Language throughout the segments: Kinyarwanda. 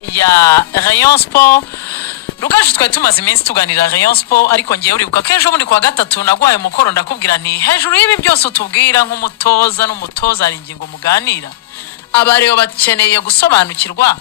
ya Rayon Sport. Rugaju twari tumaze iminsi tuganira Rayon Sport ariko ngiye uribuka kenjo muri kwa gatatu nagwaye umukoro ndakubwira nti hejuru y'ibi byose utubwira nk'umutoza n'umutoza ari ingingo muganira abareo bakeneye gusobanukirwa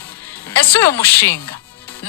ese uyu mushinga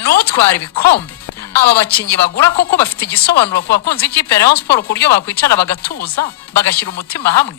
nutwara ibikombe aba bakinyi bagura koko bafite igisobanuro ku bakunzi ikipe Rayon Sport kuryo bakwicara bagatuza bagashyira umutima hamwe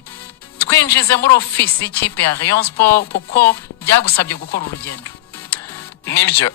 twinjize muri ofisi y'ikipe ya Rayon Sport kuko byagusabye gukora urugendo nibyo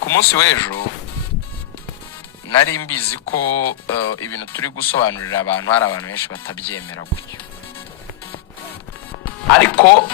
ku munsi w'ejo nari mbizi ko ibintu turi gusobanurira abantu hari abantu benshi batabyemera gutyo ariko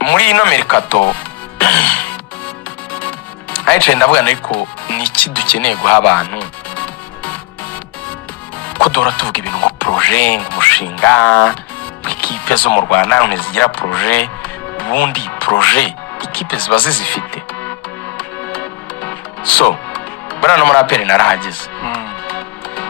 muri ino merikato ayicaye ndavuga ariko ni iki dukeneye guha abantu ko dora tuvuga ibintu ngo projet umushinga ikipe zo mu Rwanda ntizigira projet ubundi projet ikipe ziba zifite so barano muri aperi narahageze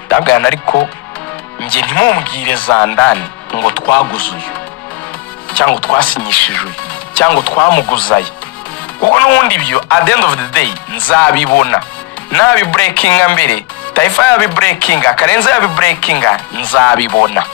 ndabwana ariko nge ntimumbwire zandani ngo twaguzuye cyangwa twasinyishije cyangwa twamuguzaye kuko n'ubundi byo at the end of the day nzabibona nabi breaking mbere Taifa yabi breaking akarenza yabi breaking nzabibona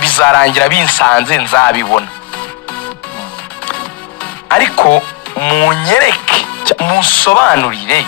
bizarangira binsanze nzabibona ariko munyereke musobanurire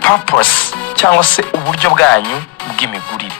purpose cyangwa se uburyo bwanyu bw'imigurire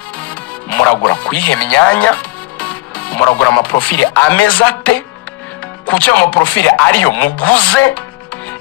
muragura kuyihema imyanya muragura amaprofile ameza ate kucyo amaprofile ariyo muguze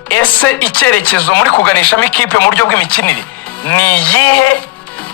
ese icyerekezo muri kuganishamo ikipe mu buryo bw'imikinire ni yihe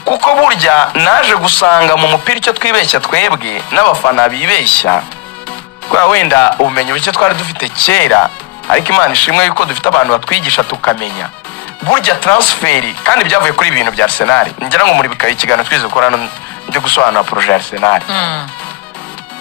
kuko burya naje gusanga mu mupira icyo twibeshya twebwe n'abafana bibeshya kwa wenda ubumenyi buke twari dufite kera ariko Imana ishimwe yuko dufite abantu batwigisha tukamenya burya transferi kandi byavuye kuri ibintu bya Arsenal ngira ngo muri bikaye ikiganiro twize gukora ndi gusobanura projet ya Arsenal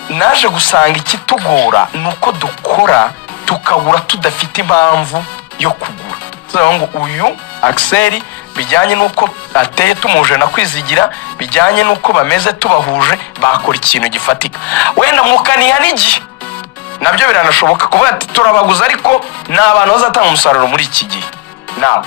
naje gusanga ikitugora nuko dukora tukabura tudafite impamvu yo kugura tuzaho ngo uyu Axel bijyanye nuko ateye tumuje na kwizigira bijyanye nuko bameze tubahuje bakora ikintu gifatika wenda mukaniha n'igihe nabyo biranashoboka kuvuga ati turabaguza ariko n'abantu bazatanga umusaruro muri iki gihe nawe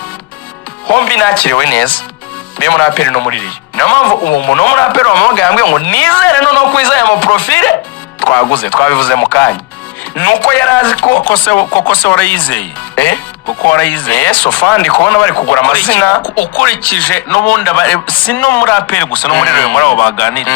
hombi nakirewe neza mbe muri aperi no muri Rayon niyo mpamvu uwo muntu wo muri aperi wamugambye ngo nizere no kwizaya mu profile twaguze twabivuze mu kanya nuko yarazi ko koko se warayizeye kuko warayizeye sofandi kubona bari kugura amazina ukurikije n'ubundi sino muri aperi gusa no muri Rayon muri abo baganira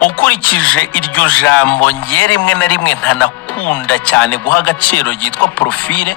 ukurikije iryo jambo ngiye rimwe na rimwe ntanakunda cyane guha agaciro yitwa profile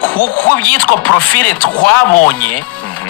kuko byitwa profile twabonye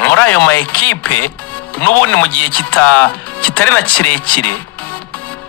muri ayo ma ekipe n'ubundi mu gihe kitari na kirekire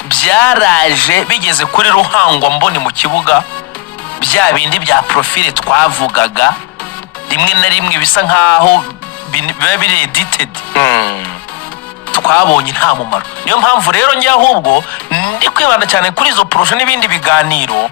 byaraje bigeze kuri ruhangwa mboni mu kibuga bya bindi bya profile twavugaga rimwe na rimwe bisa nkaho biba biri edited twabonye nta mumaro niyo mpamvu rero njye ahubwo ndi kwibanda cyane kuri izo projet n'ibindi biganiro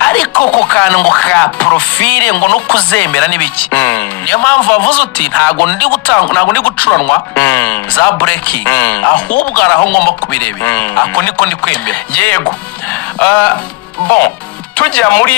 ariko ko kantu ngo ka profile ngo no kuzemera n'ibiki niyo mpamvu bavuze uti ntago ndi gucuranwa za breaking ahubwo araho ngomba kubirebe ako niko ndi kwemera yego bon tujya muri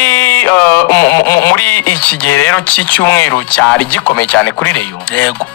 iki gihe rero cy'icyumweru cyari gikomeye cyane kuri Rayon yego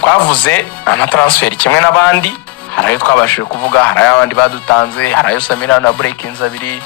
twavuze amatransfer kimwe n'abandi hari ayo twabashije kuvuga hari abandi badutanze hari ayo Samira na breakings abiri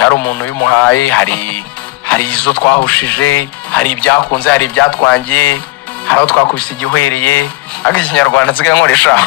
hari umuntu y'umuhaye hari izo twahushije hari ibyakunze hari ibyatwangiye hari aho twakubise igihwereye aga Kinyarwanda nsigaye nkoresha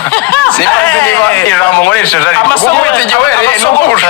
simbazi niba ijambo nkoresheje ari gukubita igihwereye no guhusha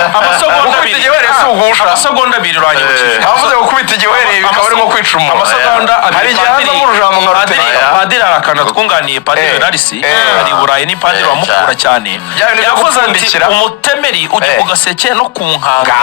amasegonda abiri uranyibukije havuze gukubita igihwereye bikaba arimo kwica umuntu amasegonda abiri hari igihanza mu rujambo nkarutera padiri arakana twunganiye padiri Narisi ari Burayi ni padiri wamukura cyane yavuze ati umutemeri ujye ku gaseke no ku nkanga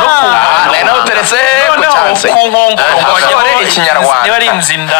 no ku nkanga nawe uteretse ku cyanse ku nkongoro ngo Ikinyarwanda niba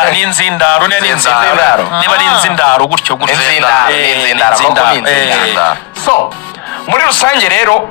ari inzindaro niba ari inzindaro gutyo so muri rusange rero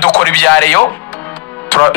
dukora ibya Rayon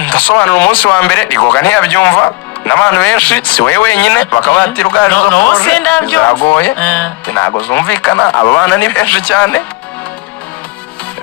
ndasobanura umunsi wa mbere igoga ntiyabyumva n'abantu benshi si wewe wenyine bakaba bati Rugaju zagoye ntago zumvikana aba bana ni benshi cyane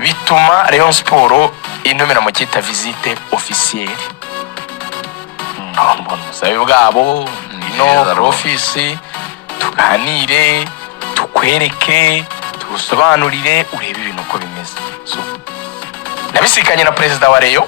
bituma Rayon Sport intumira mu cyita visite officielle mbona ubusabe bwabo no office tuganire tukwereke tugusobanurire urebe ibintu uko bimeze. So nabisikanye na perezida wa Rayon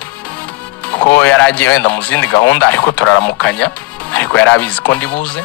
ko yaragiye wenda mu zindi gahunda ariko turaramukanya, ariko yarabizi ko ndi buze,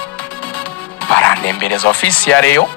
barantembereza ofisi ya Rayon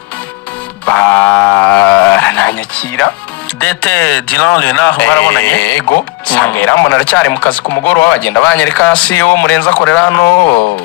barananyakira. Dete Dylan Leonard barabonanye yego sanga irambona aracyari mu kazi ku mugoroba, bagenda banyereka CEO Murenzi akorera hano,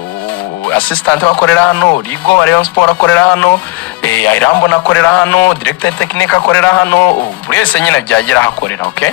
assistant bakorera hano, Rigo Rayon Sport akorera hano, irambona akorera hano, director technique akorera hano, buri wese nyine byagera hakorera. Okay,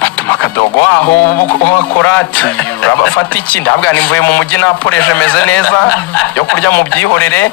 batuma akadogo aho bakora ati urabafata iki, ndabwa nimvuye mu mujyi naporeje meze neza yo kurya mu byihorere,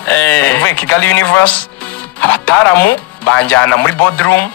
mvuye Kigali Universe, abataramu banjyana muri boardroom,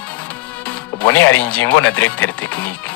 ubwo ni hari ingingo na directeur technique.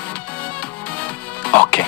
Okay,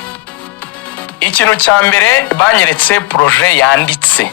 ikintu cya mbere banyeretse projet yanditse,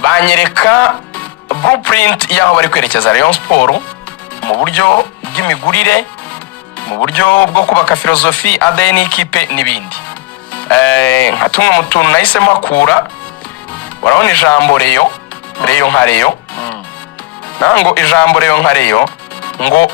banyereka blueprint y'aho bari kwerekeza Rayon Sport mu buryo bw'imigurire, mu buryo bwo kubaka filozofi ADN ikipe n'ibindi. Nka tumwe mu tuntu nahise makura, warabona ijambo Rayon nka Rayon, nango ijambo Rayon nka Rayon ngo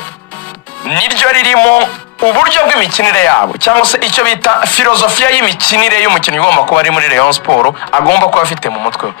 niryo ririmo uburyo bw'imikinire yabo, cyangwa se icyo bita filozofiya y'imikinire y'umukinnyi ugomba kuba ari muri Rayon Sport agomba kuba afite mu mutwe.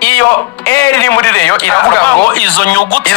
Iyo iri muri Rayon iravuga ngo izo nyuguti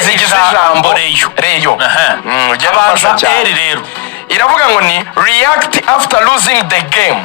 zigize ijambo Rayon. Abanza rero iravuga ngo ni react after losing the game.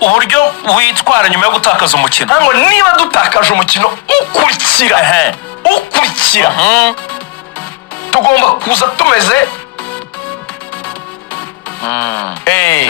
Uburyo witwara nyuma yo gutakaza umukino. Ngo niba dutakaje umukino ukurikira tugomba kuza tumeze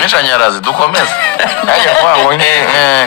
n'ishanyarazi dukomeze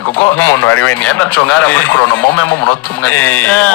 kuko nk'umuntu wari we ni nacongara muri kronomome mu munota umwe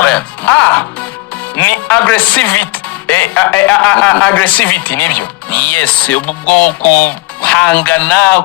urenze. Ni aggressivity nibyo. Yes, ubwo kuhangana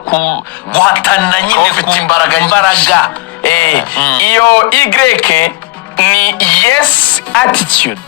guhatana nyine ku imbaraga. Iyo Y ni yes attitude.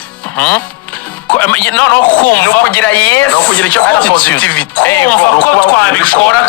No kumva kugira yes, no kugira icyo ari positivity, kumva ko twabikora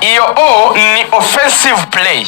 iyo O ni offensive play,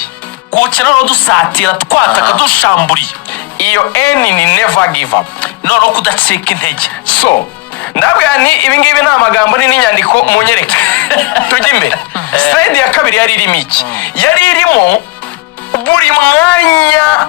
gukina no dusatira twataka dushamburiye. iyo N ni never give up, no kudacika intege. So ndabwa ni ibi ngibi nta magambo ni n'inyandiko munyereka. Tujye imbere. Slide ya kabiri yari irimo iki? Yari irimo buri mwanya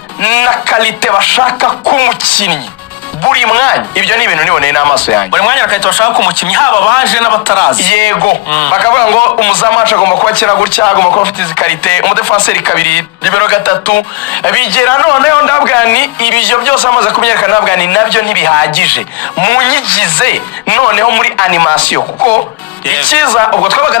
na kalite bashaka kumukinnyi, buri mwanya. Ibyo ni ibintu niboneye n'amaso yanjye. Buri mwanya na kalite bashaka kumukinnyi, haba baje n'abatarazi. Yego, bakavuga ngo umuzamu agomba kuba kera gutya, agomba kuba afite izi kalite, umudefenseri kabiri, libero gatatu. Bigera noneho ndabwa ni ibyo byose amaze kumyereka, ndabwa ni nabyo ntibihagije, munyigize noneho muri animation, kuko ikiza ubwo twabaga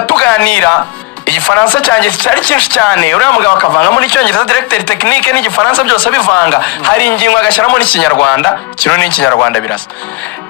tuganira Igifaransa cyanjye cyari cyinshi cyane, uriya mugabo akavangamo n'icyongereza, directeur technique n'igifaransa byose bivanga, hari ingingo agashyiramo n'ikinyarwanda, kino n'ikinyarwanda birasa,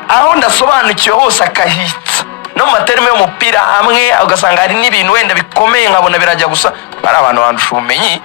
aho ndasobanukiwe hose akahitsa no mu materme y'umupira hamwe, ugasanga hari n'ibintu wenda bikomeye nkabona birajya gusa, bari abantu bandusha ubumenyi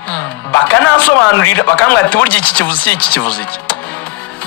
bakanasobanurira, bakambwira ati burya iki kivuze iki kivuze iki.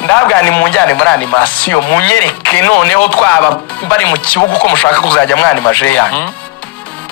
Ndabwa ni munjyane muri animation, munyereke noneho twaba bari mu kibuga uko mushaka kuzajya mwanimaje yanyu.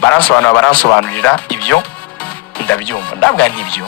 Baransobanurira ibyo ndabyumva, ndabwa nibyo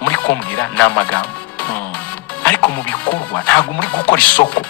muri kumbwira n'amagambo, ariko mu bikorwa ntago muri gukora isoko,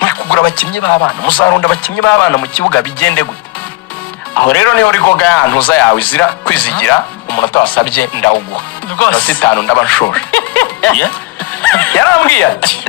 muri kugura abakinnyi b'abana, muzarunda abakinnyi b'abana mu kibuga, bigende gute? Aho rero niho rigoga yantuza yawe izira kwizigira, umunota wasabye ndawuguha rwose 5 ndaba nshoje. Yarambwiye ati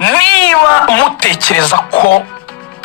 niba mutekereza ko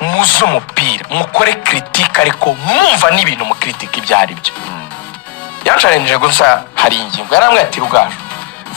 muzi umupira mukore critique, ariko mwumva n'ibintu mu critique ibyo ari byo. Yancarenje gusa hari ingingo yarambwiye ati Rugaju,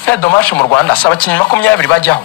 fait dommage mu Rwanda asaba abakinnyi 20 bajyaho,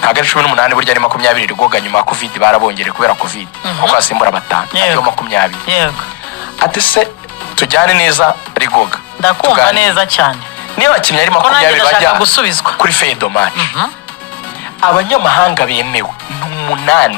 ntago ari 18 burya ari 20 rigoga nyuma ya covid, barabongere kubera covid kuko asimbura batanu yo 20. Yego, ati se tujyane neza rigoga, ndakumva neza cyane. Niyo abakinnyi ari 20 bajya gusubizwa kuri fait dommage, abanyamahanga bemewe ni 8.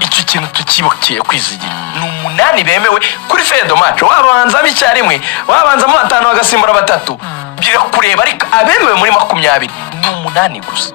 Icyo kintu tukibukiye kwizigira, ni 8 bemewe kuri fait dommage. Wabanzamo icyarimwe, wabanzamo 5 bagasimbura 3, birakureba ariko abemewe muri 20 ni 8 gusa.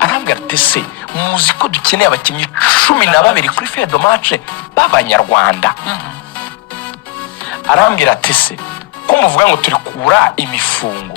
Arambwira ati se muzi ko dukeneye abakinnyi 12 kuri fedo match b'abanyarwanda. Arambwira ati se ko muvuga ngo turi kura imifungo,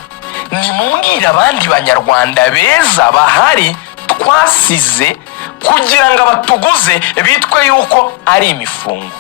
nimumbwira abandi banyarwanda beza bahari twasize kugira ngo abatuguze bitwe yuko ari imifungo.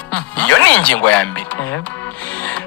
Iyo ni ingingo ya mbere.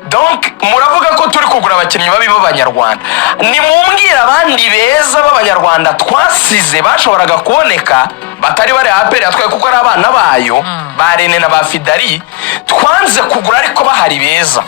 Donc muravuga ko turi kugura abakinnyi babi b'abanyarwanda, nimumbwira abandi beza b'abanyarwanda twasize bashoboraga kuboneka batari bari aperi atwaye kuko ari abana bayo ba Rene na ba Fidari twanze kugura ariko bahari beza.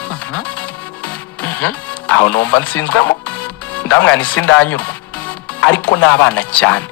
Aho numva nsinzwemo ndamwana sindanyurwa ariko n'abana cyane.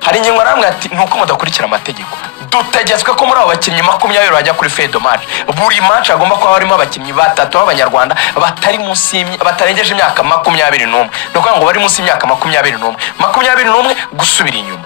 Hari ingingo aramwe ati nuko mudakurikira amategeko, dutegetswe ko muri abo bakinnyi 20 bajya kuri fedo match, buri match agomba kuba harimo abakinnyi 3 b'abanyarwanda batari munsi batarengeje imyaka 21, nuko ngo bari munsi y'imyaka 21 gusubira inyuma.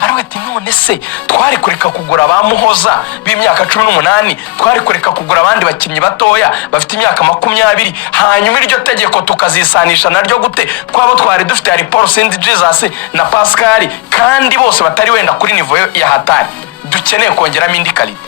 Arawe ati none se twari kureka kugura abamuhoza b'imyaka 18, twari kureka kugura abandi bakinnyi batoya bafite imyaka 20, hanyuma iryo tegeko tukazisanisha naryo gute kwabo twari dufite Harry Paul Saint Jesus na Pascal kandi bose batari wenda kuri niveau ya hatari, dukeneye kongeramo indi kalite.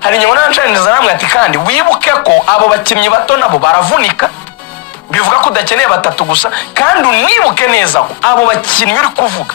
Hari nyuma nanshaniza namwe ati kandi wibuke ko abo bakinnyi bato nabo baravunika, bivuga ko udakeneye 3 gusa, kandi unibuke neza ko abo bakinnyi uri kuvuga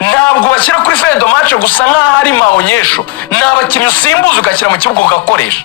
ntabwo bashyira kuri fedo match gusa nk'aho ari maonyesho, n'abakinnyi usimbuza ugashyira mu kibuga ugakoresha.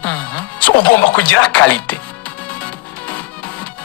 So ugomba kugira kalite.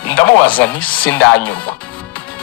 Ndamubaza nti sindanyurwa,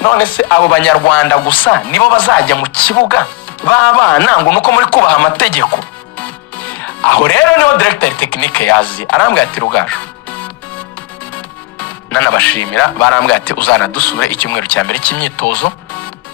none se abo banyarwanda gusa nibo bazajya mu kibuga babana ngo nuko muri kubaha amategeko? Aho rero niho directeur technique yazi arambwira ati Rugaju, nanabashimira, barambwira ati uzanadusure icyumweru cya mbere cy'imyitozo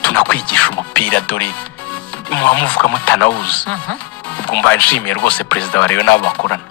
tunakwigisha umupira, dore muvuga mutanawuzi. Ubwo mba nshimiye rwose perezida wa Rayon nabo bakorana,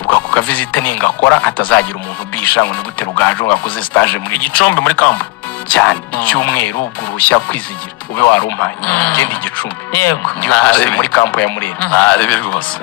ubwo ako kavizite ningakora atazagira umuntu bisha ngo nigute Rugaju ngakoze stage muri Igikombe muri kampo cyane cyumweru ubwo urushya kwizigira ube warumpaye ngende Igicumbi. Yego Ndiyo muri kampo ya Murera. Ari rwose.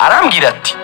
Arambwira ati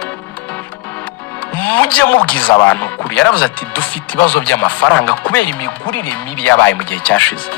mujye mubwiza abantu kuri. Yaravuze ati dufite ibibazo by'amafaranga kubera imigurire mibi yabaye mu gihe cyashize.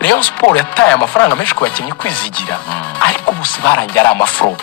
Rayon Sport yataye amafaranga menshi ku bakinnyi kwizigira, ariko bose barangiye ari amafrop.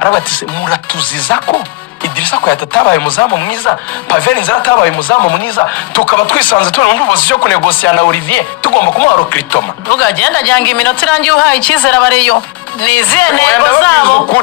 Aravuga ati se muratuziza ko Idrissa ko yatabaye muzamu mwiza, Pavel Nzara atabaye muzamu mwiza, tukaba twisanze tubona undi position ku negotier na Olivier tugomba kumuha recrutement. Ugagenda jyanga iminota irangiye uhaye icyizere abareyo. Nizihe nego zabo?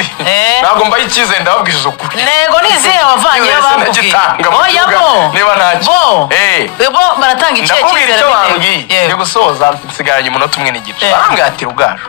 Ntabwo mbaye icyizere ndababwiza ukuri. Nego nizihe wavanye bababwiye? Oya bo. Niba ntacyo. Bo baratanga icyizere. Ndi gusoza nsigaranye umunota umwe n'igice. Barambwira ati Rugaju,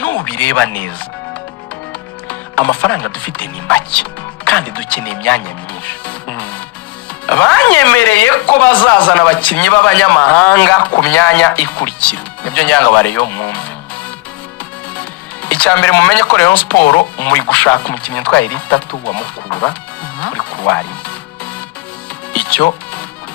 nubireba neza amafaranga dufite ni make kandi dukeneye imyanya myinshi. Banyemereye ko bazazana abakinnyi b'abanyamahanga ku myanya ikurikira. Nibyo njyanga bareyo mwumve. Icyambere mumenye ko Rayon Sport muri gushaka umukinnyi twaye 3 wa Mukura muri kuwari. Icyo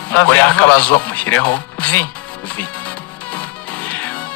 mukore akabazo mushyireho V.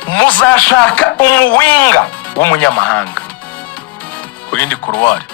Muzashaka umuwinga w'umunyamahanga kurindi kuruwari,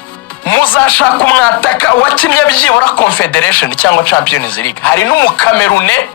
muzashaka umwataka wakinnye byibura Confederation cyangwa Champions League. Hari n'umukamerune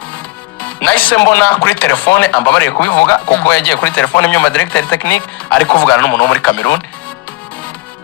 nahise mbona kuri telefone ambabariye kubivuga kuko yagiye kuri telefone myuma directeur technique ari kuvugana n'umuntu wo muri Cameroon,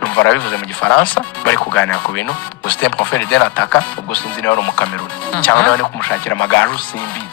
numva arabivuze mu Gifaransa, bari kuganira ku bintu Austin Confederation ataka. Ubwo sinzi niba ari mu Cameroon cyangwa niba ari kumushakira amagaju simbi.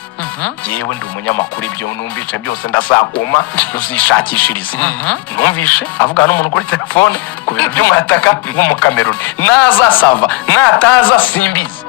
Yewe ndi umunyamakuru, ibyo numvishe byose ndasakuma uzishakishiriza. Numvishe avugana n'umuntu kuri telefone ku bintu by'umwataka mu Cameroon, naza sava nataza simbizi.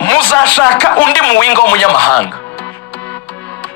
Muzashaka undi muwinga w'umunyamahanga,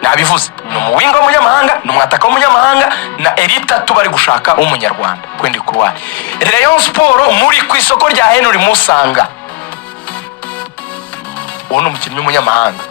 nabivuze ni umuwinga w'umunyamahanga, ni umwataka w'umunyamahanga na elita tubari gushaka w'umunyarwanda kwendi kuruwari. Rayon Sport muri ku isoko rya Henry Musanga, uwo ni umukinnyi w'umunyamahanga.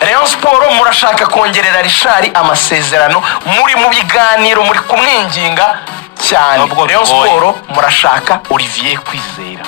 Rayon Sport murashaka kongerera Richard amasezerano, muri mu biganiro muri kumwinginga cyane. Rayon Sport murashaka Olivier Kwizera.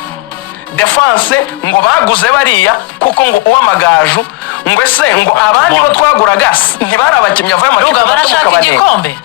Defense ngo baguze bariya kuko ngo uwamagaju ngo ese ngo abandi bo twaguraga ntibari abakinnyi avaye amakipe barashaka igikombe.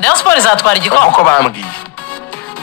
Rayon Sport izatwara igikombe uko bambwiye.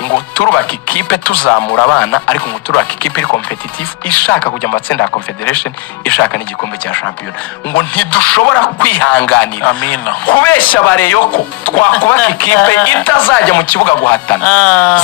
ngo turubaka ikipe tuzamura abana ariko ngo turubaka ikipe iri competitive ishaka kujya mu matsinda ya Confederation ishaka n'igikombe cya shampiyona ngo ntidushobora kwihanganira Amina. kubeshya bareyo ko twakubaka ikipe itazajya mu kibuga guhatana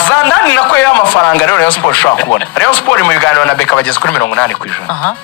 zandani nako yayo amafaranga rero Rayon Sport ishobora kubona. Rayon Sport mu biganiro na Beka bageze kuri 80%.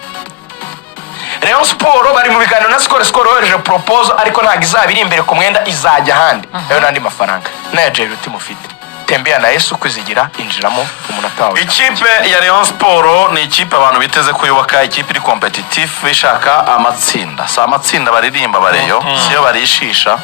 Rayon Sport bari mu biganiro na Skol yohereje proposal ariko ntabwo izaba iri imbere ku mwenda izajya ahandi rero n'andi mafaranga n'aya Jeruti mufite tembea na Yesu kuzigira injiramo umunota wawe. Ikipe ya Rayon Sport ni ikipe abantu biteze kuyubaka, ikipe iri competitive ishaka amatsinda. Si amatsinda baririmba bareyo, siyo barishisha.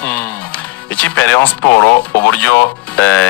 Ikipe ya Rayon Sport uburyo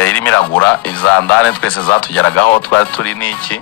irimo iragura izandane twese zatugeragaho twari turi n'iki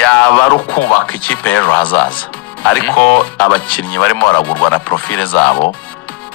yaba ari ukubaka ikipe y'ejo hazaza, ariko abakinnyi barimo baragurwa na profile zabo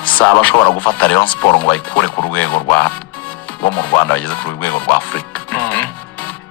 si abashobora gufata Rayon Sport ngo bayikure ku rwego rwo mu Rwanda bageze ku rwego rwa Afurika.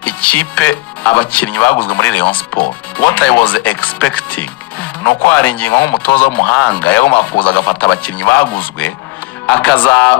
Ikipe abakinnyi baguzwe muri Rayon Sport, what I was expecting nuko hari ingingo nk'umutoza w'umuhanga yagomba kuza agafata abakinnyi baguzwe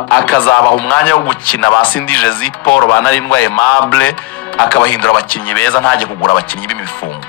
akazabaha umwanya wo gukina basindije zi Paul banarindwa Aimable akabahindura abakinnyi beza, ntajye kugura abakinnyi b'imifungo.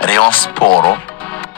Rayon Sport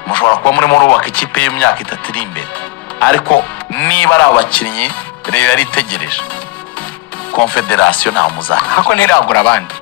mushobora kuba muri murubaka ikipe y'imyaka 3 iri imbere, ariko niba ari abakinnyi rero yari itegereje Confederation nta muzaha hako ntiragura abandi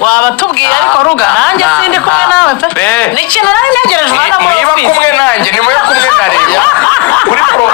wabatubwiye ariko ruga nanjye sindi kumwe nawe pe n'ikintu nari ntegereje ubona muri niba kumwe nanjye ni mwe kumwe na Rayon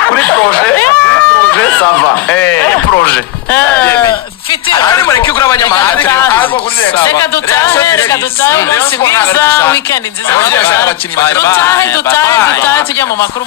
kuri projet sava projet fiti ari muri kigura abanyamahanga reka dutahe umunsi mwiza weekend nziza dutahe tujya mu makuru.